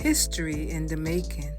History in the making.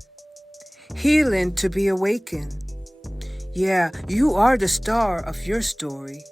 Healing to be awakened. Yeah, you are the star of your story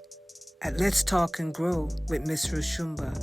at Let's Talk and Grow with Miss Roshumba.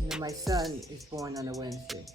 You know, my son is born on a Wednesday.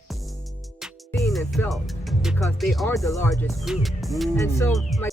Seen and felt because they are the largest group. And so my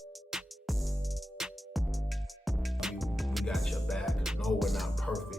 We got your back. No, we're not perfect.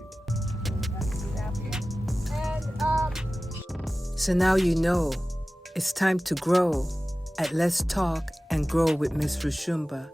So now you know it's time to grow at Let's Talk and Grow with Miss Roshumba.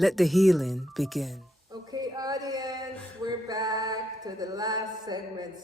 Let the healing begin. Okay, audience, we're back to the last segment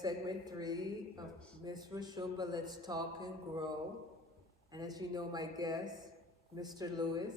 3 of Miss Roshumba, Let's Talk and Grow. And as you know, my guest, Mr. Lewis,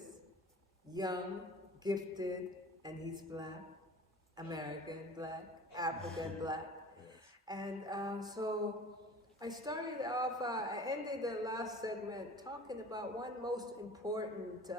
young, gifted, and he's black, American black, African black. And so I started off, I ended the last segment talking about one most important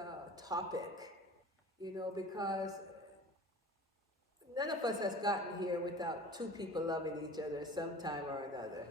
topic, you know, because none of us has gotten here without two people loving each other sometime or another.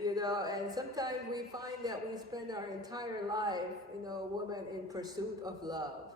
You know, and sometimes we find that we spend our entire life, you know, woman in pursuit of love,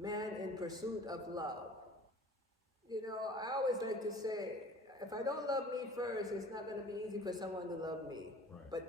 man in pursuit of love. You know, I always like to say, if I don't love me first, it's not going to be easy for someone to love me. Right. But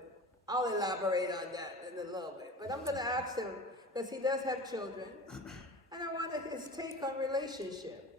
I'll elaborate on that in a little bit. But I'm going to ask him, because he does have children, and I wanted his take on relationship.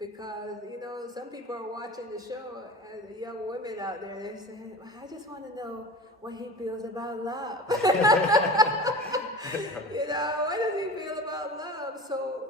Because, you know, some people are watching the show, and the young women out there, they're saying, I just want to know what he feels about love. You know, what does he feel about love? So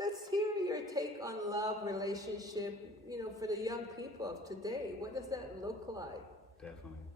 let's hear your take on love, relationship, you know, for the young people of today. What does that look like? Definitely.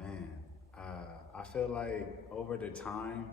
Man, I feel like over the time,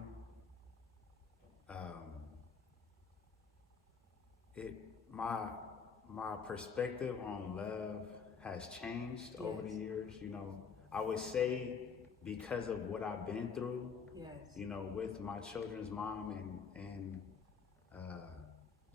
my perspective on love has changed over the years. You know, I would say because of what I've been through, you know, with my children's mom and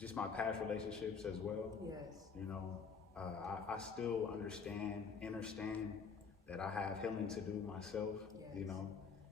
just my past relationships as well. You know, I still understand that I have healing to do myself, you know,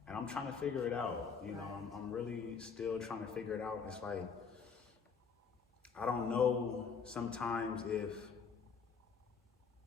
and I'm trying to figure it out. You know, I'm really still trying to figure it out. It's like, I don't know sometimes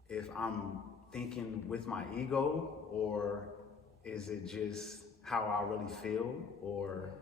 if I'm thinking with my ego, or is it just how I really feel, or,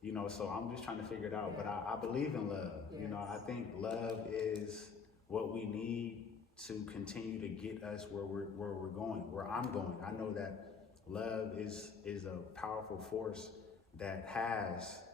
you know, so I'm just trying to figure it out. But I believe in love. You know, I think love is what we need to continue to get us where we're going, where I'm going. I know that love is a powerful force that has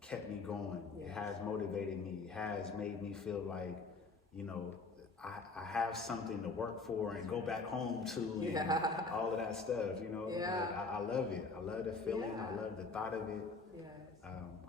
kept me going. It has motivated me, has made me feel like, you know, I have something to work for and go back home to, and all of that stuff, you know. I love it. I love the feeling. I love the thought of it.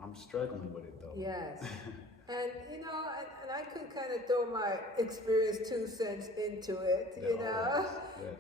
I'm struggling with it though. And, you know, and I could kind of throw my experience 2 cents into it, you know,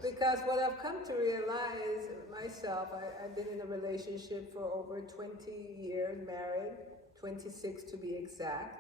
because what I've come to realize myself, I've been in a relationship for over 20 years, married, 26 to be exact.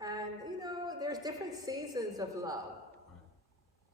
And, you know, there's different seasons of love.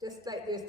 Just like there's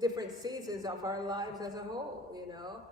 different seasons of our lives as a whole, you know.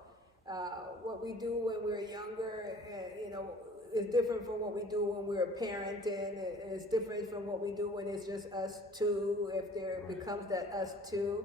What we do when we're younger, you know, is different from what we do when we're parenting. It's different from what we do when it's just us two, if there becomes that us two.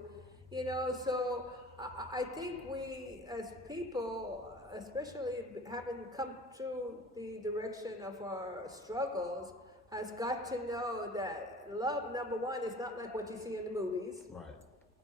You know, so I think we as people, especially having come through the direction of our struggles, has got to know that love, number one, is not like what you see in the movies.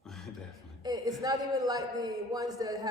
Definitely. It's not even like the ones that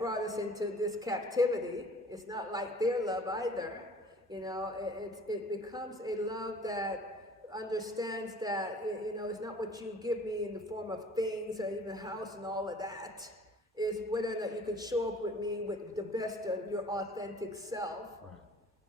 brought us into this captivity. It's not like their love either. You know, it becomes a love that understands that, you know, it's not what you give me in the form of things or even house and all of that. It's whether or not you can show up with me with the best of your authentic self.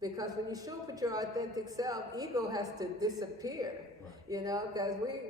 Because when you show up with your authentic self, ego has to disappear. You know, because we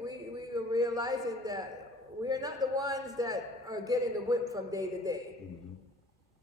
are realizing that we are not the ones that are getting the whip from day to day.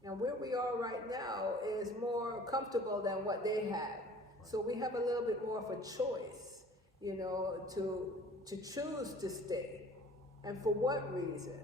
And where we are right now is more comfortable than what they had. So we have a little bit more of a choice, to choose to stay. And for what reason?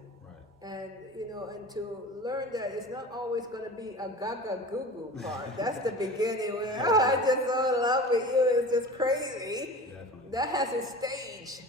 And, and to learn that it's not always going to be a gaga goo goo part. That's the beginning where, I just so in love with you. It's just crazy. Definitely. That has a stage.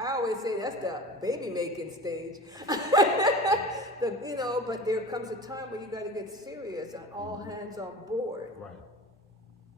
I always say that's the baby making stage. But there comes a time where you got to get serious and all hands on board. Right.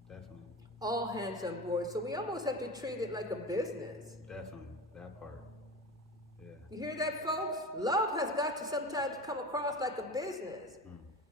Definitely. All hands on board. So we almost have to treat it like a business. Definitely. That part. Yeah. You hear that, folks? Love has got to sometimes come across like a business.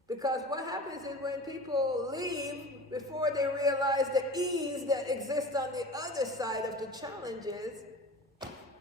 Because what happens is when people leave, before they realize the ease that exists on the other side of the challenges,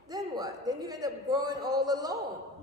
then what? Then you end up growing all alone.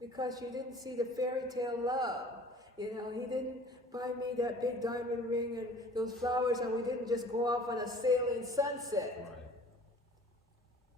Because you didn't see the fairy tale love. He didn't buy me that big diamond ring and those flowers, and we didn't just go off on a sailing sunset. Right.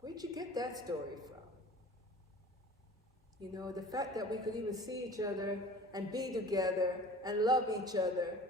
Where'd you get that story from? The fact that we could even see each other and be together and love each other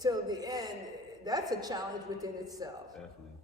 till the end, that's a challenge within itself. Definitely.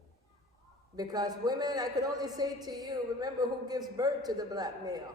Because women, I could only say to you, remember who gives birth to the black male.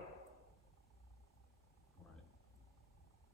Right.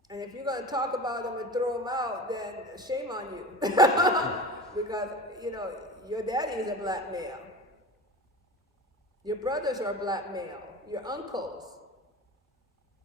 And if you're going to talk about them and throw them out, then shame on you. Because, your daddy is a black male. Your brothers are black male. Your uncles.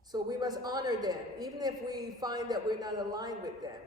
So we must honor them, even if we find that we're not aligned with them.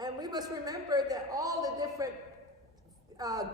And we must remember that all the different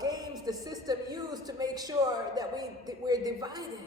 games the system used to make sure that we're divided.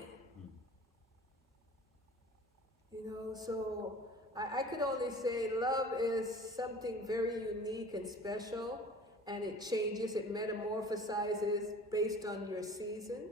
So I could only say love is something very unique and special, and it changes, it metamorphosizes based on your season.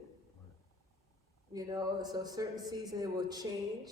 So certain season it will change,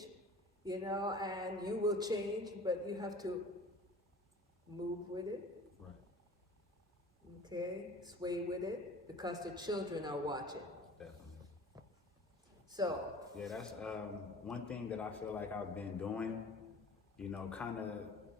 and you will change, but you have to move with it. Right. Okay, sway with it, because the children are watching. Definitely. So. Yeah, that's one thing that I feel like I've been doing, kind of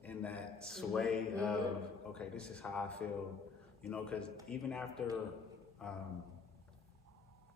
in that sway of, okay, this is how I feel, because even after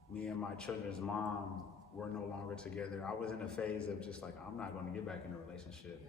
me and my children's mom were no longer together, I was in a phase of just like, I'm not going to get back in a relationship,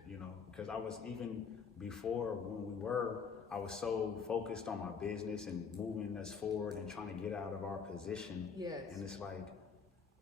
because I was, even before when we were, I was so focused on my business and moving us forward and trying to get out of our position. Yes. And it's like,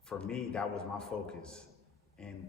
for me, that was my focus. And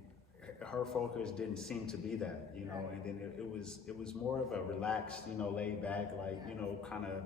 her focus didn't seem to be that, Right. and then it was more of a relaxed, laid back, like, kind of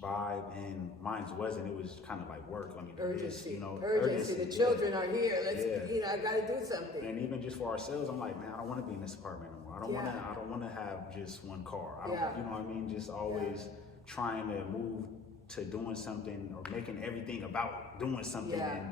vibe, and mine wasn't. It was kind of like work. Let me do this, Urgency. urgency. The children are here. Let's, Yeah. I got to do something. And even just for ourselves, I'm like, man, I don't want to be in this apartment anymore. I don't want to have just one car. I don't, you know what I mean? Just always trying to move to doing something or making everything about doing something. Yeah. And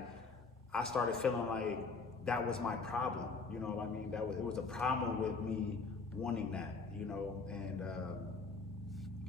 I started feeling like that was my problem. You know what I mean? It was a problem with me wanting that, and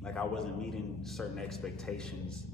like I wasn't meeting certain expectations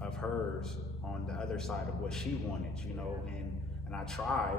of hers on the other side of what she wanted, and I tried,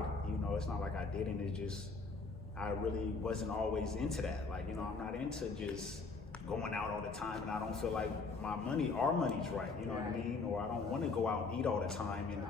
it's not like I didn't, it's just, I really wasn't always into that. Like, I'm not into just going out all the time, and I don't feel like our money's right, you know what I mean? Or I don't want to go out and eat all the time, and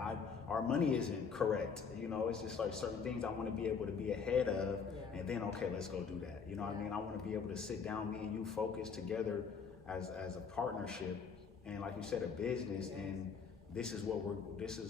our money isn't correct, it's just like certain things I want to be able to be ahead of, and then, okay, let's go do that, you know what I mean? I want to be able to sit down, me and you, focus together as a partnership, and like you said, a business, and this is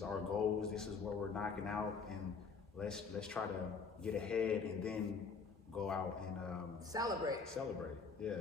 our goals, this is what we're knocking out, and let's try to get ahead, and then go out and Celebrate. Yeah.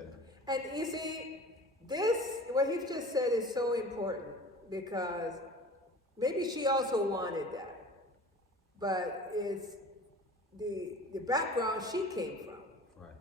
And you see, what he just said is so important, because maybe she also wanted that, but it's the background she came from. Right.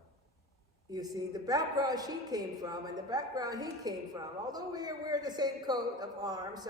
You see, the background she came from and the background he came from, although we wear the same coat of arms,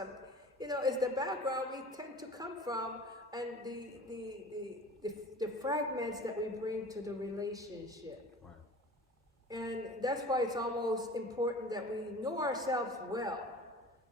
it's the background we tend to come from, and the fragments that we bring to the relationship. And that's why it's almost important that we know ourselves well,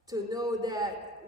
to know that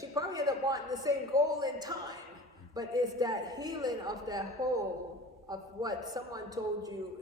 she probably ended up wanting the same goal in time, but it's that healing of that hole of what someone told you,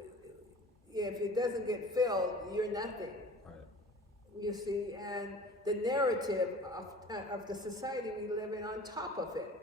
if it doesn't get filled, you're nothing. Right. you see, and the narrative of the society we live in on top of it.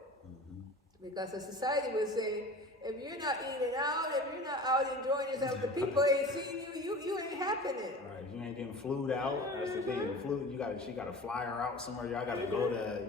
Because the society would say, if you're not eating out, if you're not out enjoying yourself, the people ain't seeing you, you ain't happening. Right, you ain't getting flued out. That's the thing. She got to fly her out somewhere. Y'all got to go to,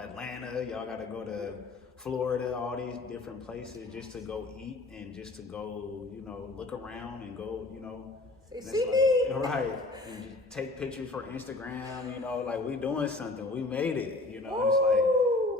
Atlanta. Y'all got to go to Florida, all these different places just to go eat and just to go, look around and go, Say, see me? Right, and just take pictures for Instagram. Like we doing something. We made it. It's like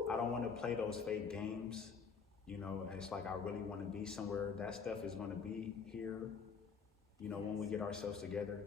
I don't want to play those fake games. It's like I really want to be somewhere. That stuff is going to be here, when we get ourselves together.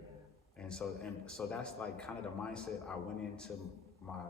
And so that's like kind of the mindset I went into my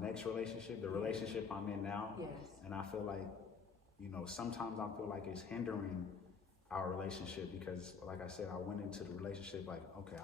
next relationship, the relationship I'm in now. Yes. And I feel like, sometimes I feel like it's hindering our relationship because, like I said, I went into the relationship like, okay,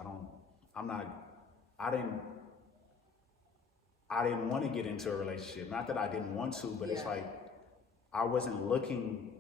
I didn't want to get into a relationship. Not that I didn't want to, but it's like, I wasn't looking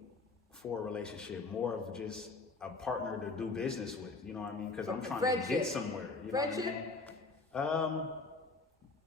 for a relationship, more of just a partner to do business with, you know what I mean? Because I'm trying to get somewhere. You know what I mean?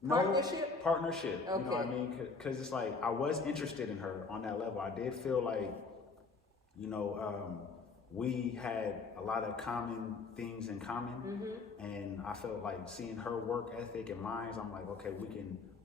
Partnership? Partnership, okay. You know what I mean? Because it's like, I was interested in her on that level. I did feel like, we had a lot of common things in common. And I felt like seeing her work ethic and mine, I'm like, okay,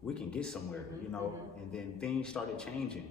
we can get somewhere, and then things started changing,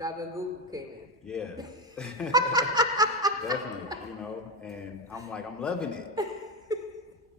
Gabagoo came in. Yeah, definitely, and I'm like, I'm loving it.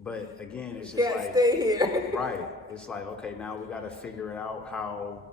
But again, it's just like, stay here. Right. It's like, okay, now we got to figure out how,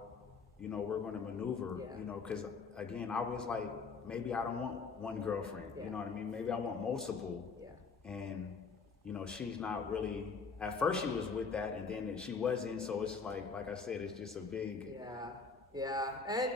we're going to maneuver, because again, I was like, maybe I don't want one girlfriend, you know what I mean? Maybe I want multiple. Yeah. And, she's not really, at first she was with that and then she wasn't. So it's like I said, it's just a big. Yeah. And,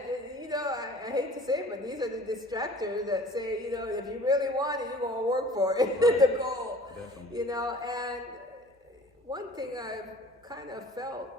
I hate to say it, but these are the distractors that say, if you really want it, you're going to work for it. Right. The goal. Definitely. And one thing I've kind of felt,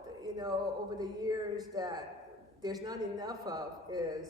over the years that there's not enough of is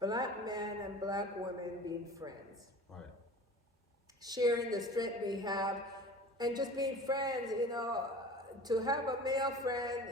Black men and Black women being friends. Right. Sharing the strength we have and just being friends, to have a male friend,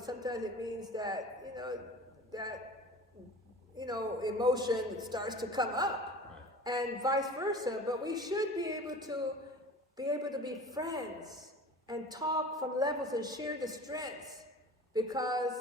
sometimes it means that, emotion starts to come up. Right. And vice versa. But we should be able to be friends and talk from levels and share the strengths, because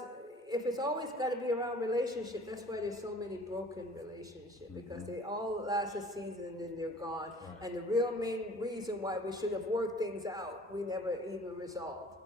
if it's always got to be around relationship, that's why there's so many broken relationships, because they all last a season and then they're gone. Right. And the real main reason why we should have worked things out, we never even resolved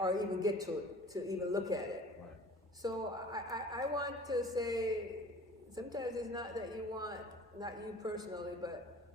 or even get to even look at it. Right. So I want to say, sometimes it's not that you want, not you personally, but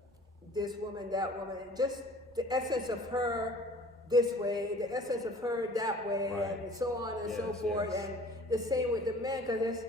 this woman, that woman, just the essence of her this way, the essence of her that way, right. And so on and so forth. Yes. And the same with the men, because it's,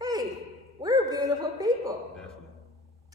hey, we're beautiful people. Definitely.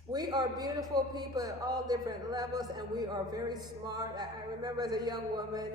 We are beautiful people at all different levels, and we are very smart. I remember as a young woman,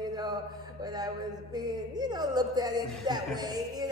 when I was being, looked at it that way,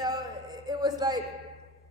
it was like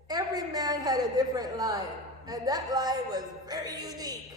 every man had a different line, and that line was very unique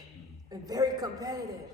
and very competitive.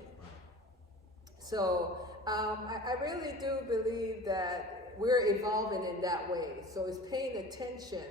So I really do believe that we're evolving in that way. So it's paying attention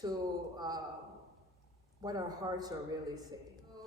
to what our hearts are really saying.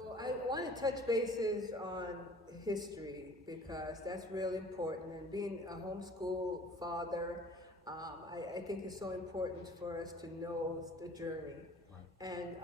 So I want to touch bases on history, because that's really important. And being a homeschool father, I think it's so important for us to know the journey. Right. And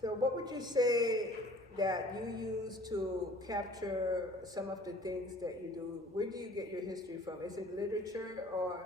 so what would you say that you use to capture some of the things that you do? Where do you get your history from? Is it literature, or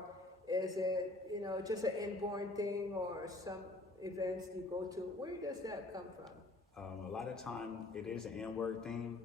is it, just an inborn thing, or some events you go to? Where does that come from? A lot of time it is an inward thing.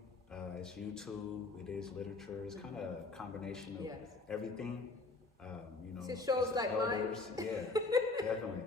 It's YouTube, it is literature. It's kind of a combination of everything. It shows like elders. Mine. Yeah, definitely.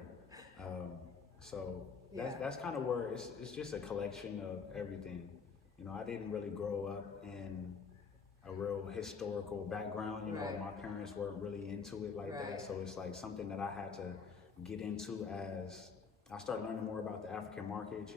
So that's kind of where it's just a collection of everything. I didn't really grow up in a real historical background. Right. My parents weren't really into it like that. So it's like something that I had to get into as I started learning more about the African market.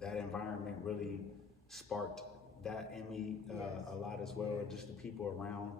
That environment really sparked that in me a lot as well, just the people around.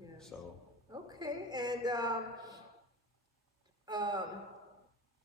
Yes. So. Okay, and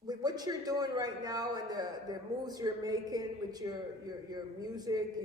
with what you're doing right now and the moves you're making with your music,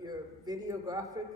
your videographic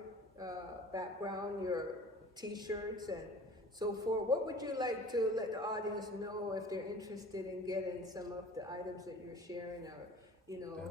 background, your t-shirts and so forth, what would you like to let the audience know if they're interested in getting some of the items that you're sharing, or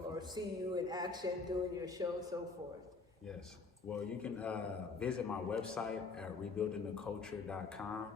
or see you in action doing your show, so forth? Yes. Well, you can visit my website at rebuildingtheculture.com,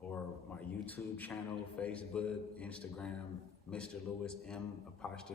or my YouTube channel, Facebook, Instagram, Mr. Lewis, MSterlewis.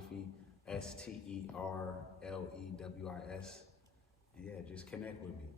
And yeah, just connect with me.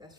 That's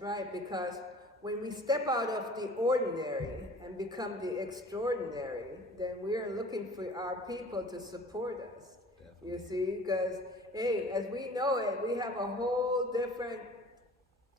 right, because when we step out of the ordinary and become the extraordinary, then we are looking for our people to support us. Definitely. You see, because, hey, as we know it, we have a whole different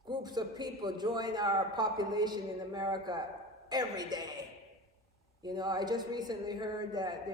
groups of people join our population in America every day. I just recently heard that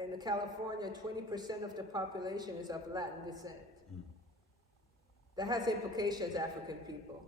in California, 20% of the population is of Latin descent. That has implications, African people.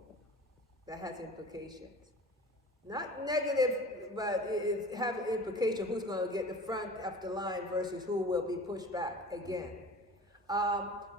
That has implications. Not negative, but it has implications who's going to get the front of the line versus who will be pushed back again.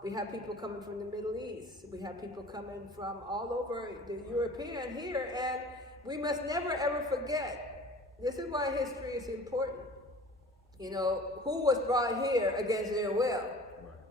We have people coming from the Middle East. We have people coming from all over the European here, and we must never ever forget. This is why history is important. Who was brought here against their will? Right.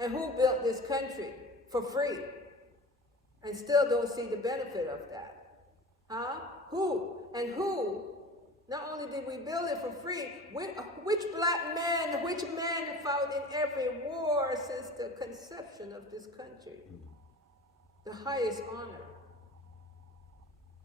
And who built this country for free and still don't see the benefit of that? Who? And who? Not only did we build it for free, which black man, which man fought in every war since the conception of this country? The highest honor.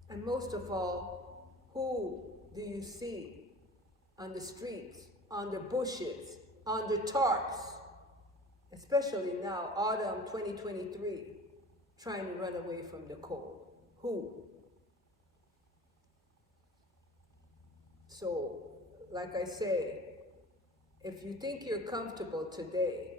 And most of all, who do you see on the streets, on the bushes, on the tarps, especially now, autumn 2023, trying to run away from the cold? Who? So, like I say, if you think you're comfortable today,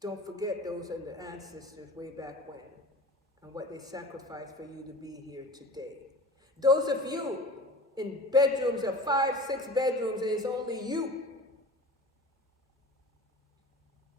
don't forget those are the ancestors way back when and what they sacrificed for you to be here today. Those of you in bedrooms of 5, 6 bedrooms, and it's only you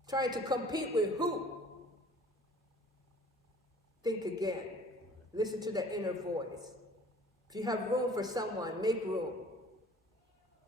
trying to compete with who? Think again. Listen to that inner voice. If you have room for someone, make room.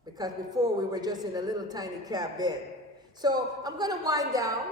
Because before we were just in a little tiny cabin. So I'm going to wind down.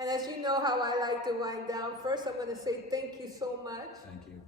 And as you know how I like to wind down, first I'm going to say thank you so much. Thank you.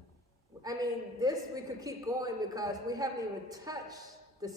I mean, we could keep going because we haven't even touched the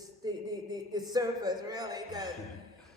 surface, really. Because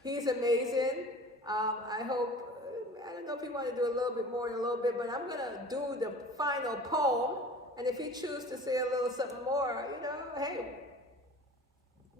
he's amazing. I hope, I don't know if you want to do a little bit more in a little bit, but I'm going to do the final poem. And if you choose to say a little something more, hey,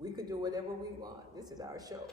we could do whatever we want. This is our show.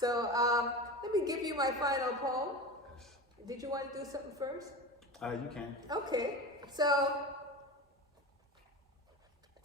So let me give you my final poem. Did you want to do something first? You can. Okay. So,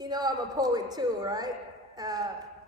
I'm a poet too, right?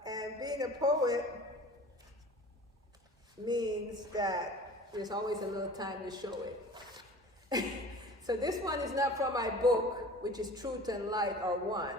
And being a poet means that there's always a little time to show it. So this one is not from my book, which is Truth and Light Are One,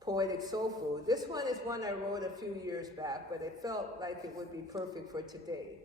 Poetic Soul Food. This one is one I wrote a few years back, but I felt like it would be perfect for today.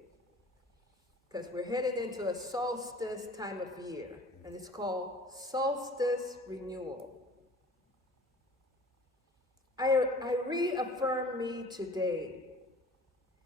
Because we're headed into a solstice time of year, and it's called Solstice Renewal. I reaffirm me today.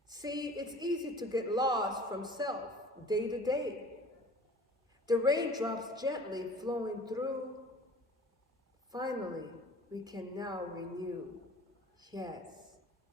See, it's easy to get lost from self day to day. The raindrops gently flowing through. Finally, we can now renew. Yes,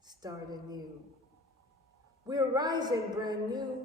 start anew. We're rising brand new,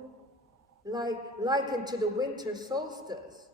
likened to the winter solstice.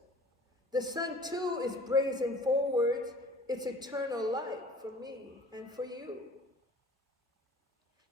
The sun too is blazing forward its eternal light for me and for you.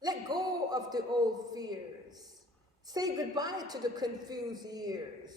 Let go of the old fears. Say goodbye to the confused years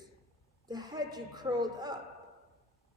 that had you curled up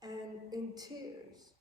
and in tears.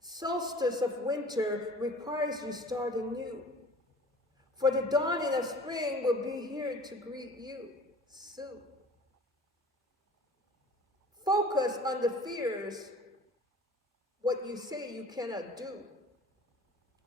Solstice of winter requires you start anew. For the dawning of spring will be here to greet you soon. Focus on the fears, what you say you cannot do.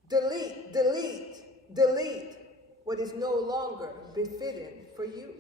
Delete, delete, delete what is no longer befitting for you.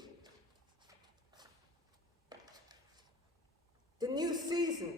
The new season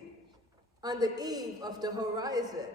on the eve of the horizon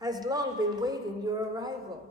has long been waiting your arrival.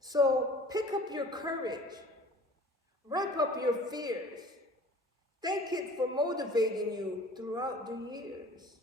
So pick up your courage, wrap up your fears, thank it for motivating you throughout the years.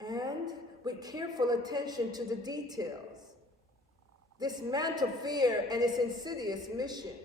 And with careful attention to the details, dismantle fear and its insidious mission.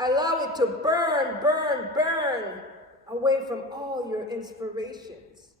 Allow it to burn, burn, burn away from all your inspirations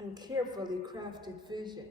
and carefully crafted vision.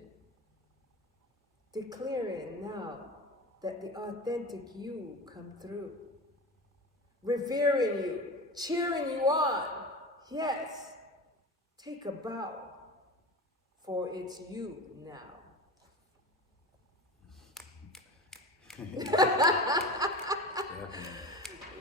Declaring now that the authentic you come through. Revering you, cheering you on. Yes, take a bow, for it's you now.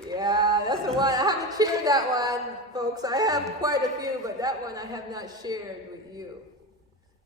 Yeah, that's the one. I haven't shared that one, folks. I have quite a few, but that one I have not shared with you.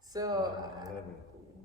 So,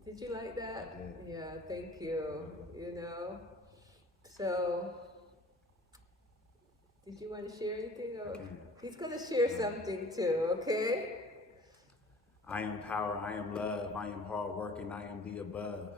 did you like that? Yeah, thank you. You know, so did you want to share anything? Or he's going to share something too. Okay. I am power, I am love, I am hard working, I am the above.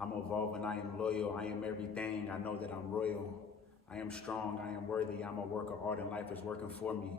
I'm evolving, I am loyal, I am everything, I know that I'm royal. I am strong, I am worthy, I'm a work of art and life is working for me.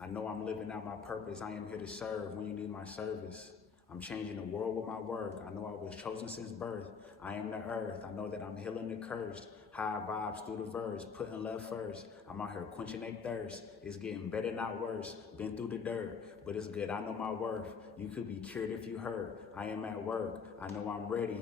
I know I'm living out my purpose, I am here to serve when you need my service. I'm changing the world with my work, I know I was chosen since birth. I am the earth, I know that I'm healing the cursed. High vibes through the verse, putting love first. I'm out here quenching their thirst. It's getting better, not worse. Been through the dirt, but it's good, I know my worth. You could be cured if you hurt. I am at work, I know I'm ready.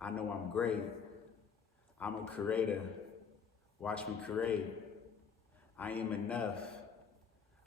I know I'm great. I'm a creator. Watch me create. I am enough.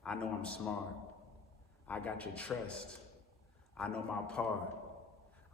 I know I'm smart. I got your trust. I know my part.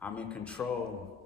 I'm in control.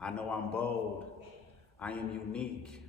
I know I'm bold. I am unique,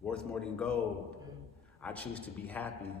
worth more than gold. I choose to be happy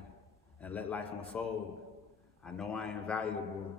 and let life unfold. I know I am valuable.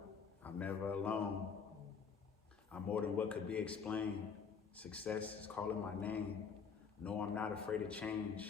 I'm never alone. I'm more than what could be explained. Success is calling my name. No, I'm not afraid of change.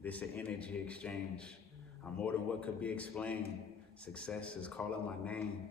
This is an energy exchange. I'm more than what could be explained. Success is calling my name.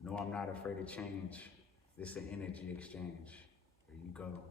No, I'm not afraid of change. This is an energy exchange. There you go.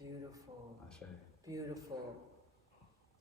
Beautiful. I say. Beautiful.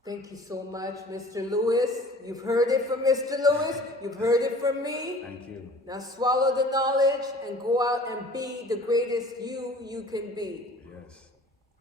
Thank you so much, Mr. Lewis. You've heard it from Mr. Lewis. You've heard it from me. Thank you. Now swallow the knowledge and go out and be the greatest you can be. Yes.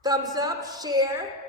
Thumbs up, share.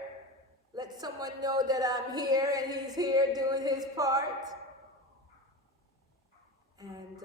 Let someone know that I'm here and he's here doing his part. And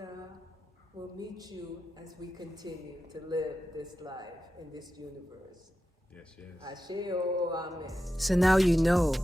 we'll meet you as we continue to live this life in this universe. Yes, yes. Asheo, amen. So now you know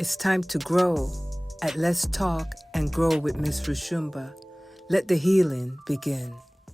it's time to grow at Let's Talk and Grow with Miss Roshumba. Let the healing begin.